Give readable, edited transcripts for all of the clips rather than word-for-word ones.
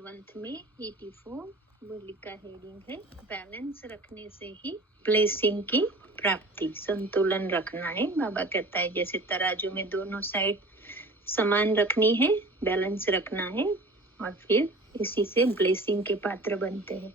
7th में 84 बोली का हेडिंग है बैलेंस रखने से ही ब्लेसिंग की प्राप्ति। संतुलन रखना है। बाबा कहता है जैसे तराजू में दोनों साइड समान रखनी है, बैलेंस रखना है और फिर इसी से ब्लेसिंग के पात्र बनते हैं।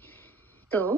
तो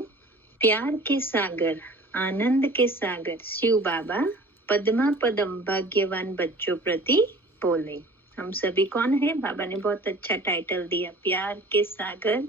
प्यार के सागर, आनंद के सागर शिव बाबा पद्मा पदम भाग्यवान बच्चों प्रति बोले। हम सभी कौन है? बाबा ने बहुत अच्छा टाइटल दिया, प्यार के सागर,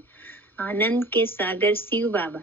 आनंद के सागर शिव बाबा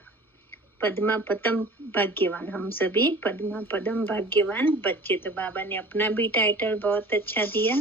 पद्मा पदम भाग्यवान। हम सभी पद्मा पदम भाग्यवान बच्चे। तो बाबा ने अपना भी टाइटल बहुत अच्छा दिया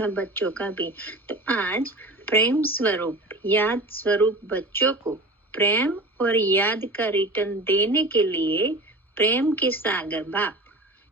और बच्चों का भी। तो आज प्रेम स्वरूप, याद स्वरूप बच्चों को प्रेम और याद का रिटर्न देने के लिए प्रेम के सागर बाप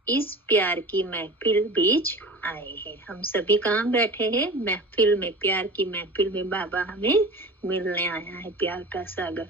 इस प्यार की महफिल बीच आए हैं। हम सभी कहाँ बैठे हैं? महफिल में, प्यार की महफिल में बाबा हमें मिलने आया है, प्यार का सागर।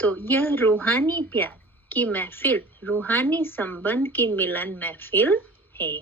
तो यह रूहानी प्यार की महफिल, रूहानी संबंध की मिलन महफिल है।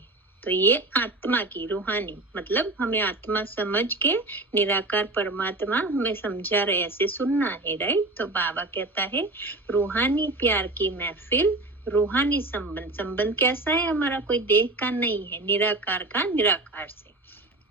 तो ये आत्मा की, रूहानी मतलब हमें आत्मा समझ के निराकार परमात्मा हमें समझा रहे, ऐसे सुनना है, राइट। तो बाबा कहता है रूहानी प्यार की महफिल, रूहानी संबंध। संबंध कैसा है? हमारा कोई देह का नहीं है, निराकार का, निराकार से।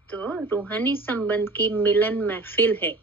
तो रूहानी संबंध की मिलन महफिल है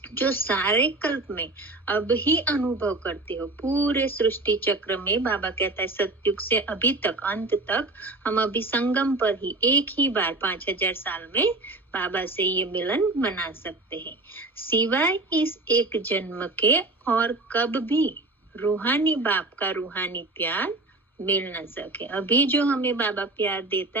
जो सारे कल्प में अब ही अनुभव करते हो। पूरे सृष्टि चक्र में बाबा कहता है सतयुग से अभी तक, अंत तक हम अभी संगम पर ही एक ही बार 5000 साल में बाबा से ये मिलन मना सकते हैं। सिवाय इस एक जन्म के और कब भी रूहानी बाप का रूहानी प्यार मिल न सके। अभी जो हमें बाबा प्यार देता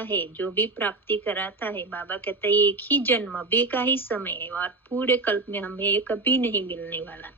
है, जो भी प्राप्ति कराता है, बाबा कहता है एक ही जन्म, अभी का ही समय है और पूरे कल्प में हमें ये कभी नहीं मिलने वाला।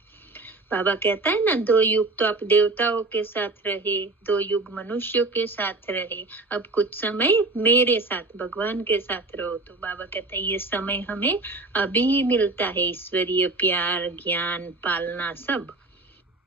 बाबा कहता है ना, 2 युग तो आप देवताओं के साथ रहे, 2 युग मनुष्यों के साथ रहे, अब कुछ समय मेरे साथ, भगवान के साथ रहो। तो बाबा कहता है ये समय हमें अभी ही मिलता है, ईश्वरीय प्यार, ज्ञान, पालना सब।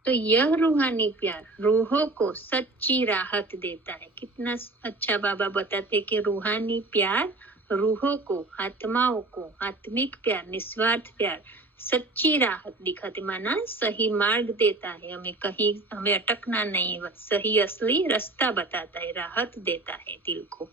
तो यह रूहानी प्यार रूहों को सच्ची राहत देता है। कितना अच्छा बाबा बताते कि रूहानी प्यार रूहों को, आत्माओं को आत्मिक प्यार, निस्वार्थ प्यार सच्ची राहत दिखाते, माना सही मार्ग देता है। हमें कहीं, हमें अटकना नहीं, सही असली रास्ता बताता है, राहत देता है दिल को।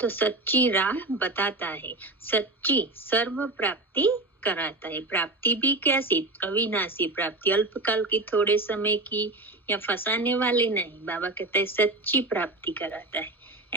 तो सच्ची राह बताता है, सच्ची सर्व प्राप्ति कराता है। प्राप्ति भी कैसी? अविनाशी प्राप्ति, अल्पकाल की, थोड़े समय की, या फंसाने वाली नहीं। बाबा कहता है सच्ची प्राप्ति कराता है।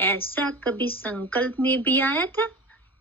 ऐसा कभी संकल्प में भी आया था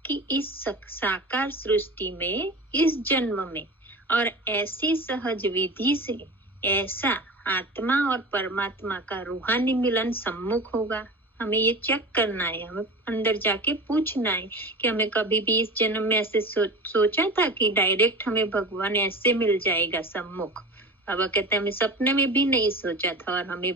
कि इस साकार सृष्टि में, इस जन्म में और ऐसी सहज विधि से ऐसा आत्मा और परमात्मा का रूहानी मिलन सम्मुख होगा? हमें ये चेक करना है, हमें अंदर जाके पूछना है कि हमें कभी भी इस जन्म में ऐसे सोचा था कि डायरेक्ट हमें भगवान ऐसे मिल जाएगा सम्मुख? बाबा कहते हैं हमें सपने में भी नहीं सोचा था और हमें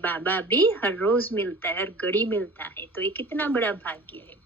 बाबा भी हर रोज मिलता है, हर घड़ी मिलता है। तो ये कितना बड़ा भाग्य है,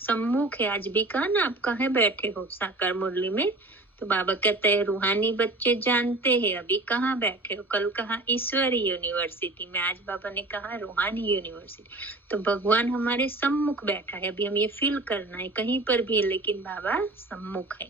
सम्मुख है। आज भी कहा ना, आप कहाँ बैठे हो साकार मुरली में? तो बाबा कहते हैं रूहानी बच्चे जानते हैं अभी कहाँ बैठे हो, कल कहाँ ईश्वरीय यूनिवर्सिटी में, आज बाबा ने कहा रूहानी यूनिवर्सिटी। तो भगवान हमारे सम्मुख बैठा है, अभी हम ये फील करना है कहीं पर भी, लेकिन बाबा सम्मुख है।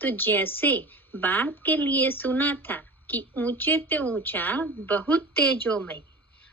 तो जैसे बाप के लिए सुना था कि ऊंचे ते ऊंचा, बहुत तेजोमय,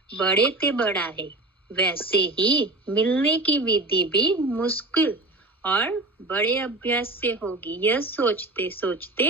बड़े ते बड़ा है, वैसे ही मिलने की विधि भी मुश्किल और बड़े अभ्यास से होगी, यह सोचते सोचते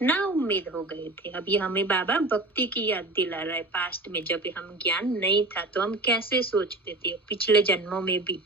ना उम्मीद हो गए थे। अभी हमें बाबा भक्ति की याद दिला रहा है। पास्ट में जब हम ज्ञान नहीं था तो हम कैसे सोचते थे, पिछले जन्मों में भी।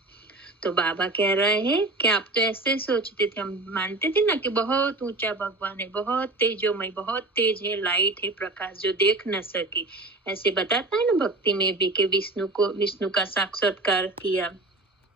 तो बाबा कह रहे हैं कि आप तो ऐसे सोचते थे, हम मानते थे ना कि बहुत ऊंचा भगवान है, बहुत तेजोमय, बहुत तेज है, लाइट है, प्रकाश जो देख न सके। ऐसे बताता है ना भक्ति में भी कि विष्णु का साक्षात्कार किया,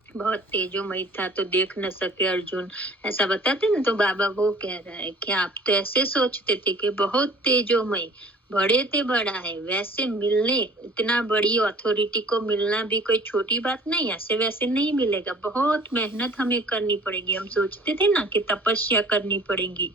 बहुत तेजोमय था तो देख न सके अर्जुन, ऐसा बताते ना। तो बाबा वो कह रहा है कि आप तो ऐसे सोचते थे कि बहुत तेजोमय, बड़े ते बड़ा है, वैसे मिलने, इतना बड़ी अथॉरिटी को मिलना भी कोई छोटी बात नहीं, ऐसे वैसे नहीं मिलेगा, बहुत मेहनत हमें करनी पड़ेगी। हम सोचते थे ना कि तपस्या करनी पड़ेगी,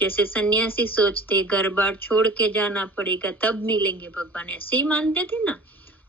जैसे सन्यासी सोचते घर बार छोड़ के जाना पड़ेगा तब मिलेंगे भगवान, ऐसे ही मानते थे ना।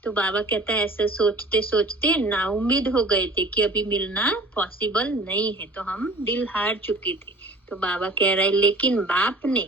तो बाबा कहता है ऐसे सोचते सोचते ना उम्मीद हो गए थे कि अभी मिलना पॉसिबल नहीं है, तो हम दिल हार चुके थे। तो बाबा कह रहे लेकिन बाप ने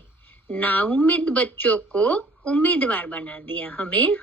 नाउम्मीद बच्चों को उम्मीदवार बना दिया।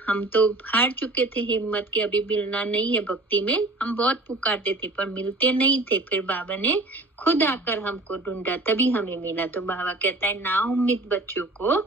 हम तो हार चुके थे हिम्मत के, अभी मिलना नहीं है भक्ति में, हम बहुत पुकारते थे पर मिलते नहीं थे। फिर बाबा ने खुद आकर हमको ढूंढा, तभी हमें मिला। तो बाबा कहता है नाउम्मीद बच्चों को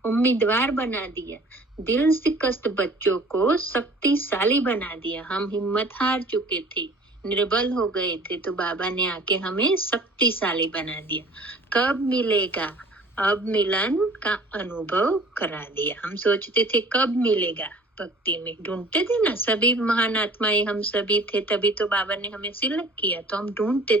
उम्मीदवार बना दिया, दिल शिकस्त बच्चों को शक्तिशाली बना दिया। हम हिम्मत हार चुके थे, निर्बल हो गए थे, तो बाबा ने आके हमें शक्तिशाली बना दिया। कब मिलेगा, अब मिलन का अनुभव करा दिया। हम सोचते थे कब मिलेगा, भक्ति में ढूंढते थे ना, सभी महान आत्माएं हम सभी थे, तभी तो बाबा ने हमें सिलेक्ट किया। तो हम ढूंढते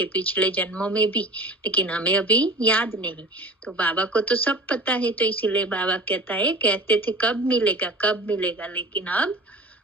थे पिछले जन्मों में भी, लेकिन हमें अभी याद नहीं। तो बाबा को तो सब पता है, तो इसीलिए बाबा कहते थे कब मिलेगा कब मिलेगा, लेकिन अब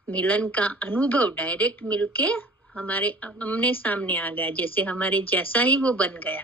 मिलन का अनुभव डायरेक्ट मिलके हमारे आमने सामने आ गया, जैसे हमारे जैसा ही वो बन गया।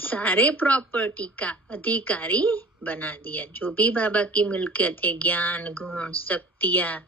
सारे प्रॉपर्टी का अधिकारी बना दिया। जो भी बाबा की मिल्कियत है, ज्ञान, गुण, शक्तियां,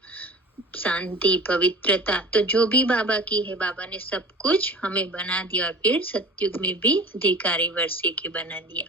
शांति, पवित्रता, तो जो भी बाबा की है, बाबा ने सब कुछ हमें बना दिया। और फिर सतयुग में भी अधिकारी वर्षे के बना दिया।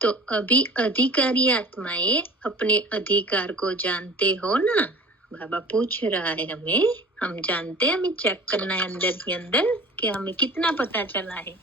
तो अभी अधिकारी आत्माएं अपने अधिकार को जानते हो ना, बाबा पूछ रहा है हमें, हम जानते हैं, हमें चेक करना है अंदर ही अंदर कि हमें कितना पता चला है।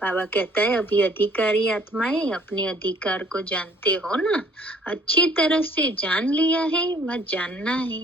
बाबा कहता है अभी अधिकारी आत्माएं अपने अधिकार को जानते हो ना, अच्छी तरह से जान लिया है, वह जानना है।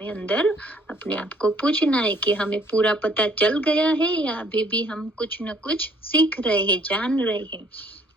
अंदर अपने आप को पूछना है कि हमें पूरा पता चल गया है या अभी भी हम कुछ न कुछ सीख रहे हैं, जान रहे हैं।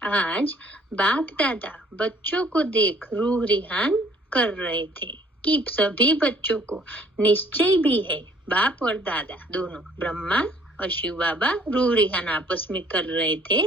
आज बाप दादा बच्चों को देख रूह रिहान कर रहे थे कि सभी बच्चों को निश्चय भी है, बाप और दादा दोनों, ब्रह्मा और शिव बाबा रूह रिहान आपस में कर रहे थे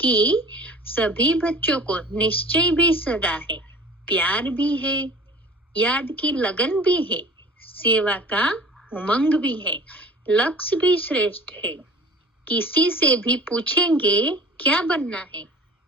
कि सभी बच्चों को निश्चय भी सदा है, प्यार भी है, याद की लगन भी है, सेवा का उमंग भी है, लक्ष्य भी श्रेष्ठ है। किसी से भी पूछेंगे क्या बनना है,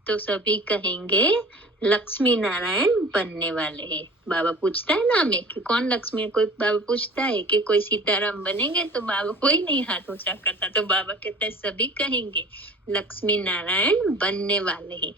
तो सभी कहेंगे लक्ष्मी नारायण बनने वाले हैं। बाबा पूछता है ना हमें कि कौन लक्ष्मी, कोई बाबा पूछता है कि कोई सीताराम बनेंगे, तो बाबा कोई नहीं हाथ ऊंचा करता, तो बाबा कहता है सभी कहेंगे लक्ष्मी नारायण बनने वाले हैं।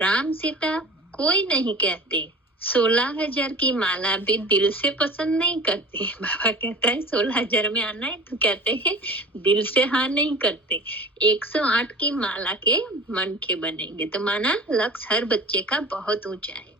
राम सीता कोई नहीं कहते, 16,000 की माला भी दिल से पसंद नहीं करते। बाबा कहता है 16,000 में आना है तो कहते हैं दिल से हाँ नहीं करते। 108 की माला के मन के बनेंगे, तो माना लक्ष्य हर बच्चे का बहुत ऊंचा है।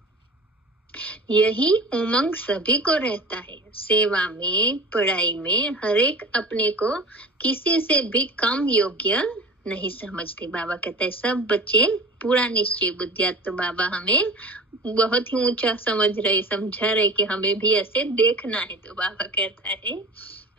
यही उमंग सभी को रहता है, सेवा में, पढ़ाई में, हर एक अपने को किसी से भी कम योग्य नहीं समझते। बाबा कहता है सब बच्चे पूरा निश्चय बुद्धिया, तो बाबा हमें बहुत ही ऊंचा समझा रहे कि हमें भी ऐसे देखना है। तो बाबा कहता है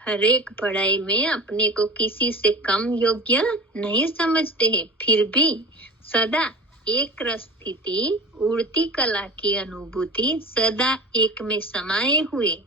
हर एक पढ़ाई में अपने को किसी से कम योग्य नहीं समझते हैं, फिर भी सदा एक रस स्थिति, उड़ती कला की अनुभूति, सदा एक में समाये हुए,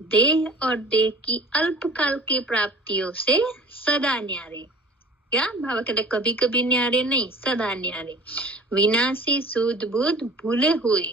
देह और देह की अल्पकाल की प्राप्तियों से सदा न्यारे। क्या बाबा कहते कभी कभी न्यारे नहीं, सदा न्यारे, विनाशी सूद बुद्ध भूले हुए,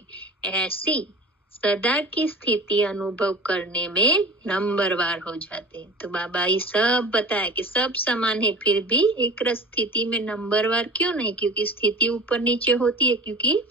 ऐसी सदा की स्थिति अनुभव करने में नंबरवार हो जाते हैं। तो बाबा ये सब बताया कि सब समान है, फिर भी एक रस स्थिति में नंबरवार क्यों नहीं, क्योंकि स्थिति ऊपर नीचे होती है, क्योंकि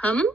हम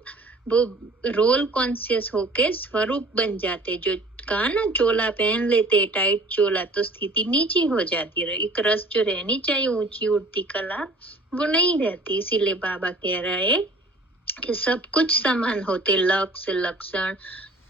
वो रोल कॉन्शियस होके स्वरूप बन जाते। जो कहा ना चोला पहन लेते, टाइट चोला, तो स्थिति नीची हो जाती है। एक रस जो रहनी चाहिए ऊंची उड़ती कला, वो नहीं रहती। इसीलिए बाबा कह रहा है कि सब कुछ समान होते, लक्ष्य, लक्षण,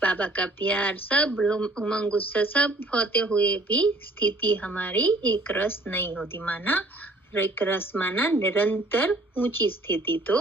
बाबा का प्यार, सब उमंग गुस्सा सब होते हुए भी स्थिति हमारी एक रस नहीं होती। माना एक रस माना निरंतर ऊंची स्थिति। तो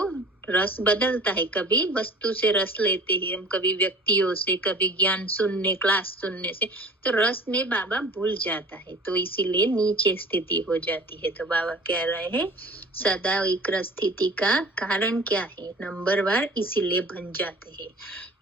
रस बदलता है, कभी वस्तु से रस लेते हैं हम, कभी व्यक्तियों से, कभी ज्ञान सुनने, क्लास सुनने से, तो रस में बाबा भूल जाता है, तो इसीलिए नीचे स्थिति हो जाती है। तो बाबा कह रहे हैं सदा एक रस स्थिति का कारण क्या है, नंबरवार इसीलिए बन जाते हैं।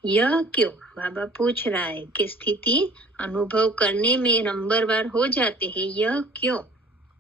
यह क्यों, बाबा पूछ रहा है कि स्थिति अनुभव करने में नंबरवार हो जाते हैं, यह क्यों?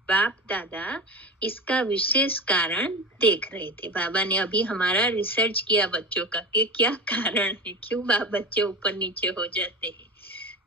बाप दादा इसका विशेष कारण देख रहे थे। बाबा ने अभी हमारा रिसर्च किया बच्चों का कि क्या कारण है, क्यों बच्चे ऊपर नीचे हो जाते हैं।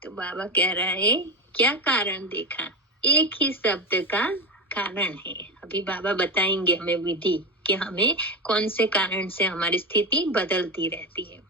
तो बाबा कह रहा है क्या कारण देखा, एक ही शब्द का कारण है। अभी बाबा बताएंगे हमें विधि कि हमें कौन से कारण से हमारी स्थिति बदलती रहती है।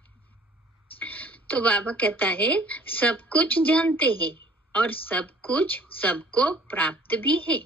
तो बाबा कहता है सब कुछ जानते हैं और सब कुछ सबको प्राप्त भी है।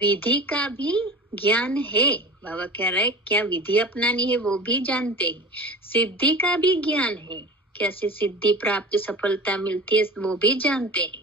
विधि का भी ज्ञान है। बाबा कह रहा है क्या विधि अपनानी है वो भी जानते हैं। सिद्धि का भी ज्ञान है, कैसे सिद्धि प्राप्त सफलता मिलती है वो भी जानते हैं।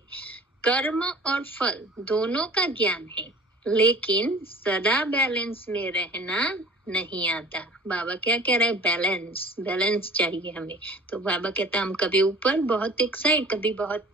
कर्म और फल दोनों का ज्ञान है, लेकिन सदा बैलेंस में रहना नहीं आता। बाबा क्या कह रहे हैं, बैलेंस बैलेंस चाहिए हमें। तो बाबा कहता है हम कभी ऊपर बहुत एक साइड, कभी बहुत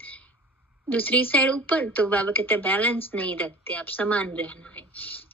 दूसरी साइड ऊपर, तो बाबा कहते हैं बैलेंस नहीं रखते आप, समान रहना है।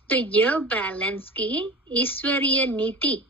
तो यह बैलेंस की ईश्वरीय नीति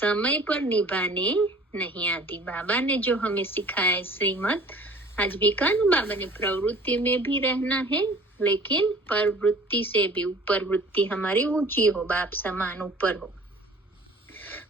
समय पर निभाने नहीं आती। बाबा ने जो हमें सिखाया श्रीमत, आज भी कहा ना बाबा ने, प्रवृत्ति में भी रहना है लेकिन प्रवृत्ति से भी ऊपर वृत्ति हमारी ऊंची हो, बाप समान ऊपर हो।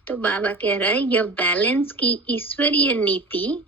तो बाबा कह रहा है यह बैलेंस की ईश्वरीय नीति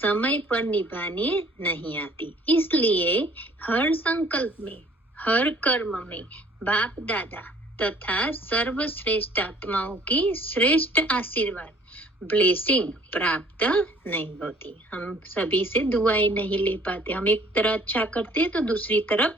समय पर निभाने नहीं आती, इसलिए हर संकल्प में, हर कर्म में बाप दादा तथा सर्वश्रेष्ठ आत्माओं की श्रेष्ठ आशीर्वाद ब्लेसिंग प्राप्त नहीं होती। हम सभी से दुआएं नहीं ले पाते, हम एक तरह अच्छा करते हैं तो दूसरी तरफ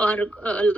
और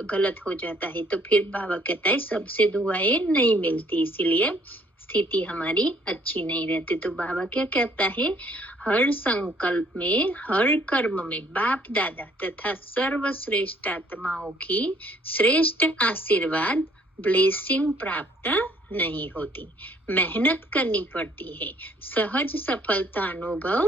गलत हो जाता है, तो फिर बाबा कहता है सबसे दुआएं नहीं मिलती, इसीलिए स्थिति हमारी अच्छी नहीं रहती। तो बाबा क्या कहता है, हर संकल्प में, हर कर्म में बाप दादा तथा सर्वश्रेष्ठ आत्माओं की श्रेष्ठ आशीर्वाद ब्लेसिंग प्राप्त नहीं होती। मेहनत करनी पड़ती है, सहज सफलता अनुभव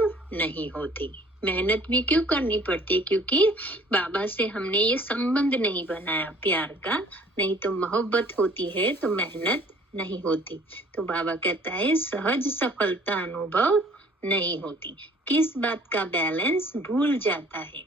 नहीं होती। मेहनत भी क्यों करनी पड़ती है, क्योंकि बाबा से हमने ये संबंध नहीं बनाया प्यार का, नहीं तो मोहब्बत होती है तो मेहनत नहीं होती। तो बाबा कहता है सहज सफलता अनुभव नहीं होती। किस बात का बैलेंस भूल जाता है,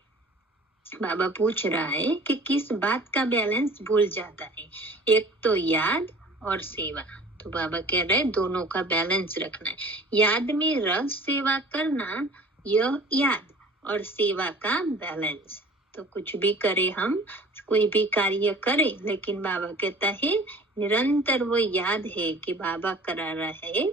बाबा पूछ रहा है कि किस बात का बैलेंस भूल जाता है। एक तो याद और सेवा। तो बाबा कह रहे हैं दोनों का बैलेंस रखना है। याद में रस सेवा करना, यह याद और सेवा का बैलेंस। तो कुछ भी करे हम, कोई भी कार्य करे, लेकिन बाबा कहता है निरंतर वो याद है कि बाबा करा रहा है,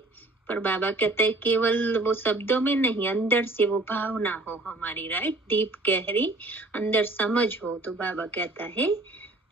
पर बाबा कहते हैं केवल वो शब्दों में नहीं, अंदर से वो भावना हो हमारी, राइट, डीप गहरी अंदर समझ हो। तो बाबा कहता है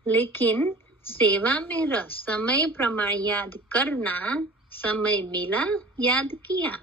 लेकिन सेवा में रस, समय प्रमाण याद करना, समय मिला याद किया,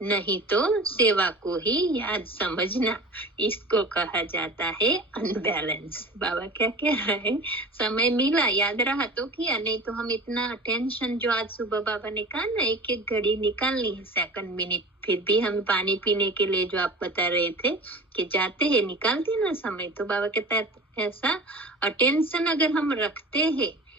नहीं तो सेवा को ही याद समझना, इसको कहा जाता है अनबैलेंस। बाबा क्या कह रहे हैं, समय मिला याद रहा तो किया, नहीं तो हम इतना टेंशन, जो आज सुबह बाबा ने कहा ना एक एक घड़ी निकालनी है, सेकंड मिनट, फिर भी हम पानी पीने के लिए जो आप बता रहे थे कि जाते हैं निकालते ना समय, तो बाबा कहता है ऐसा अटेंशन अगर हम रखते हैं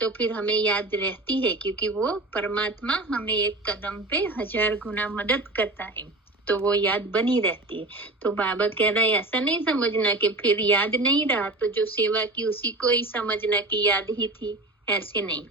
तो फिर हमें याद रहती है, क्योंकि वो परमात्मा हमें एक कदम पे 1000 गुना मदद करता है, तो वो याद बनी रहती है। तो बाबा कह रहा है ऐसा नहीं समझना कि फिर याद नहीं रहा तो जो सेवा की उसी को ही समझना कि याद ही थी, ऐसे नहीं।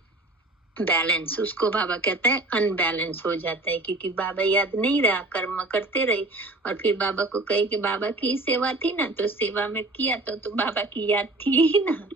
बैलेंस, उसको बाबा कहता है अनबैलेंस हो जाता है, क्योंकि बाबा याद नहीं रहा, कर्म करते रहे, और फिर बाबा को कहे कि बाबा की सेवा थी ना, तो सेवा में किया तो बाबा की याद थी ही ना,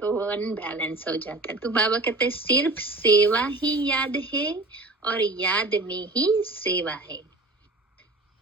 तो अनबैलेंस हो जाता है। तो बाबा कहते हैं सिर्फ सेवा ही याद है और याद में ही सेवा है।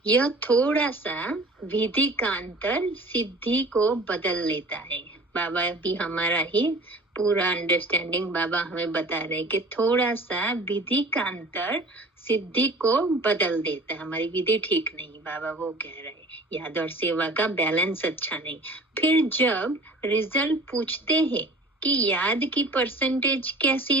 यह थोड़ा सा विधि का अंतर सिद्धि को बदल लेता है। बाबा भी हमारा ही पूरा अंडरस्टैंडिंग बाबा हमें बता रहे कि थोड़ा सा विधि का अंतर सिद्धि को बदल देता है। हमारी विधि ठीक नहीं, बाबा वो कह रहे हैं, याद और सेवा का बैलेंस अच्छा नहीं। फिर जब रिजल्ट पूछते हैं कि याद की परसेंटेज कैसी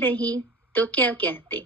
रही, तो क्या कहते,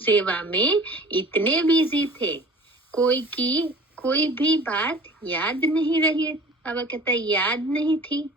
सेवा में इतने बिजी थे, कोई भी बात याद नहीं रही। बाबा कहता है याद नहीं थी।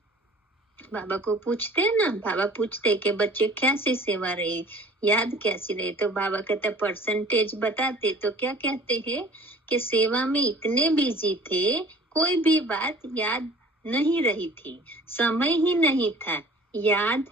बाबा को पूछते हैं ना, बाबा पूछते हैं कि बच्चे कैसी सेवा रही, याद कैसी रही, तो बाबा कहते हैं परसेंटेज बताते, तो क्या कहते हैं कि सेवा में इतने बिजी थे, कोई भी बात याद नहीं रही थी, समय ही नहीं था, याद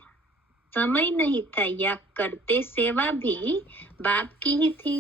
समय नहीं था, या करते सेवा भी बाप की ही थी।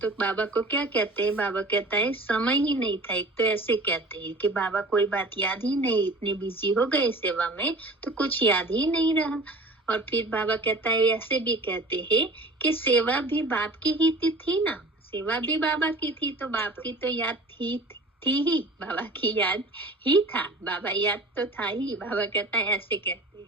तो बाबा को क्या कहते हैं? बाबा कहता है समय ही नहीं था। एक तो ऐसे कहते हैं कि बाबा कोई बात याद ही नहीं, इतने बिजी हो गए सेवा में तो कुछ याद ही नहीं रहा। और फिर बाबा कहता है, ऐसे भी कहते हैं कि सेवा भी बाप की ही थी ना, सेवा भी बाबा की थी, तो बाप की तो याद थी ही, बाबा की याद ही था, बाबा याद तो था ही। बाबा कहता है ऐसे कहते हैं।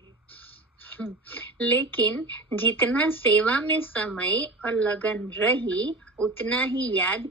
लेकिन जितना सेवा में समय और लगन रही, उतना ही याद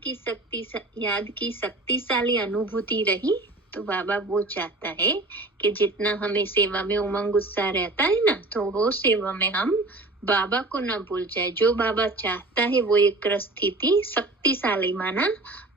की शक्तिशाली अनुभूति रही। तो बाबा वो चाहता है कि जितना हमें सेवा में उमंग उत्साह रहता है ना, तो वो सेवा में हम बाबा को न भूल जाए। जो बाबा चाहता है वो एक स्थिति शक्तिशाली, माना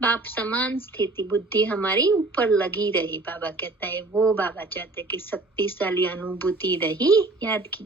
बाप समान स्थिति, बुद्धि हमारी ऊपर लगी रही। बाबा कहता है वो बाबा चाहते हैं कि शक्तिशाली अनुभूति रही याद की।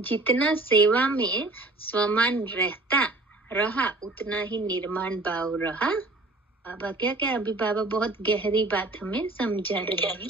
जितना सेवा में स्वमान रहा उतना ही निर्माण भाव रहा। बाबा क्या अभी बाबा बहुत गहरी बात हमें समझा रहे हैं।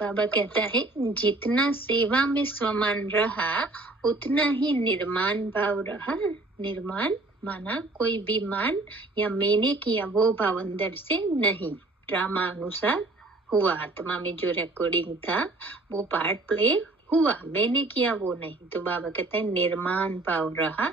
बाबा कहता है जितना सेवा में स्वमान रहा उतना ही निर्माण भाव रहा। निर्माण माना कोई भी मान या मैंने किया वो भाव अंदर से नहीं। ड्रामा अनुसार हुआ, आत्मा में जो रिकॉर्डिंग था वो पार्ट प्ले हुआ, मैंने किया वो नहीं। तो बाबा कहता है निर्माण भाव रहा,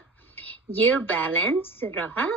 ये बैलेंस रहा।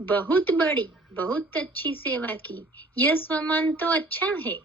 बहुत बड़ी बहुत अच्छी सेवा की, यह स्वमान तो अच्छा है,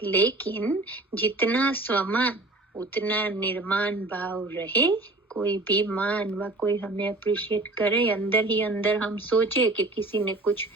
लेकिन जितना स्वमान उतना निर्माण भाव रहे। कोई भी मान व कोई हमें अप्रिशिएट करे, अंदर ही अंदर हम सोचे कि किसी ने कुछ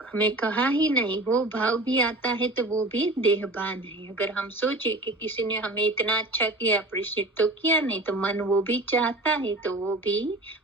हमें कहा ही नहीं, वो भाव भी आता है तो वो भी देहभान है। अगर हम सोचे कि किसी ने हमें इतना अच्छा किया, अप्रिशिएट तो किया नहीं, तो मन वो भी चाहता है, तो वो भी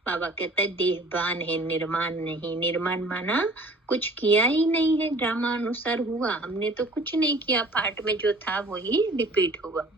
बाबा कहता है देहभान है, निर्माण नहीं। निर्माण माना कुछ किया ही नहीं है, ड्रामा अनुसार हुआ, हमने तो कुछ नहीं किया, पार्ट में जो था वही रिपीट हुआ।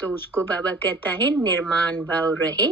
तो उसको बाबा कहता है निर्माण भाव रहे।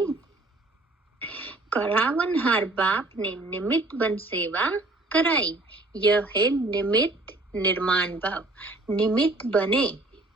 करावनहार बाप ने निमित्त बन सेवा कराई, यह है निमित्त निर्माण भाव। निमित्त बने,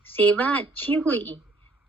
सेवा अच्छी हुई,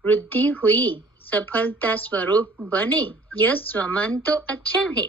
वृद्धि हुई, सफलता स्वरूप बने, यह स्वमान तो अच्छा है,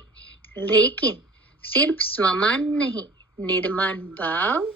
लेकिन सिर्फ स्वमान नहीं, निर्माण भाव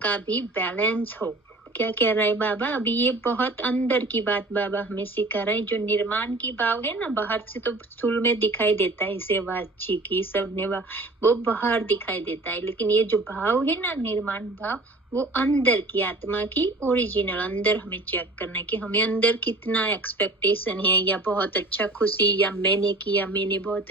का भी बैलेंस हो। क्या कह रहा है बाबा? अभी ये बहुत अंदर की बात बाबा हमें सिखा रहा है। जो निर्माण की भाव है ना, बाहर से तो स्थूल में दिखाई देता है, सेवा अच्छी की, सबने वो बाहर दिखाई देता है, लेकिन ये जो भाव है ना निर्माण भाव, वो अंदर की आत्मा की ओरिजिनल अंदर हमें चेक करना है कि हमें अंदर कितना एक्सपेक्टेशन है, या बहुत अच्छा खुशी, या मैंने किया, मैंने बहुत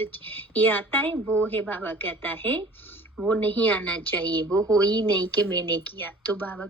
अच्छा, ये आता है। वो है बाबा कहता है वो नहीं आना चाहिए, वो हो ही नहीं कि मैंने किया। तो बाबा